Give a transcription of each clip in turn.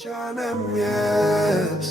Ջանեմ ես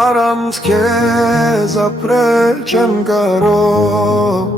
առանց քեզ ապրել չեմ կարող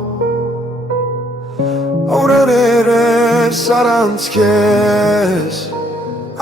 օրերս առանց քեզ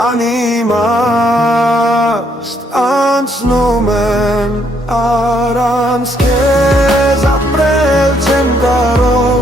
անիմաստ անցնում են առանց քեզ ապրել չեմ կարող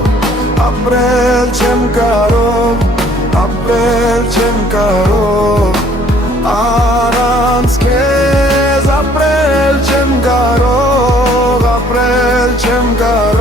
ապրել չեմ կարող ապրել չեմ կարող Առանց քեզ ապրել չեմ կարող, ապրել չեմ կարող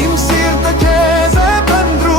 Իմ սիրտը քեզ է փնտրում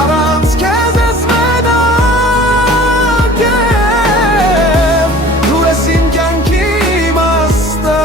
Առանց քեզ ես մենակ եմ Դու ես իմ կյանքի իմաստը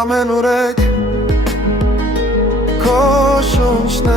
Ամեն ուրեք քո շունչն է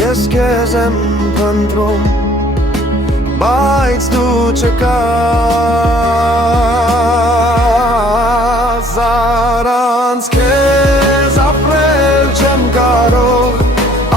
Ես քեզ եմ փնտրում Բայց դու չկաս Առանց քեզ ապրել չեմ կարող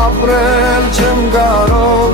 Ապրել չեմ կարող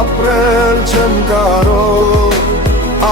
Ապրել չեմ կարող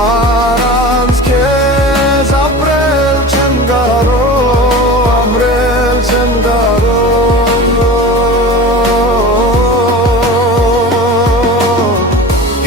Առանց քեզ ապրել չեմ կարող Ապրել չեմ կարող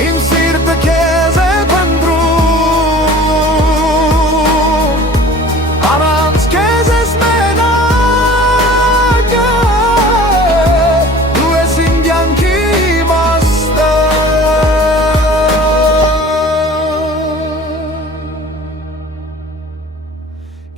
Իմ սիրտը քեզ է փնտրում Առանց քեզ ես մենակ Դու ես իմ կյանքի իմաստը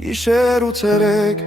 Գիշեր ու ցերեկ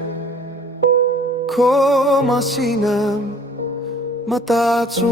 քո մասին եմ մտածում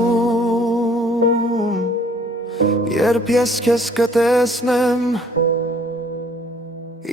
Երբ ես քեզ կտեսնեմ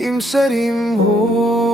իմ սերիմ հույզ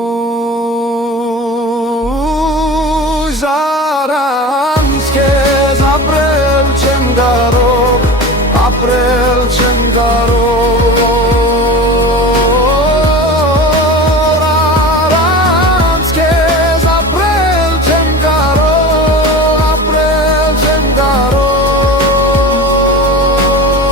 Առանց քեզ ապրել չեմ կարող ապրել չեմ կարող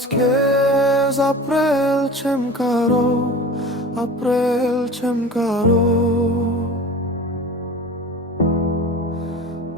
Քեզ ապրել չեմ կարող, ապրել չեմ կարող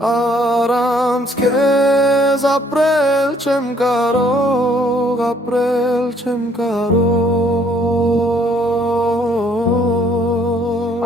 Առանց քեզ ապրել չեմ կարող, ապրել չեմ կարող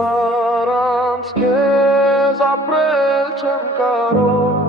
Առանց քեզ ապրել չեմ կարող,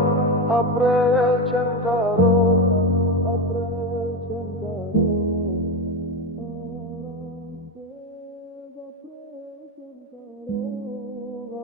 ապրել չեմ կարող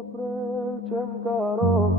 Ապրել չեմ կարող,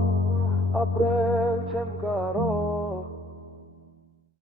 ապրել չեմ կարող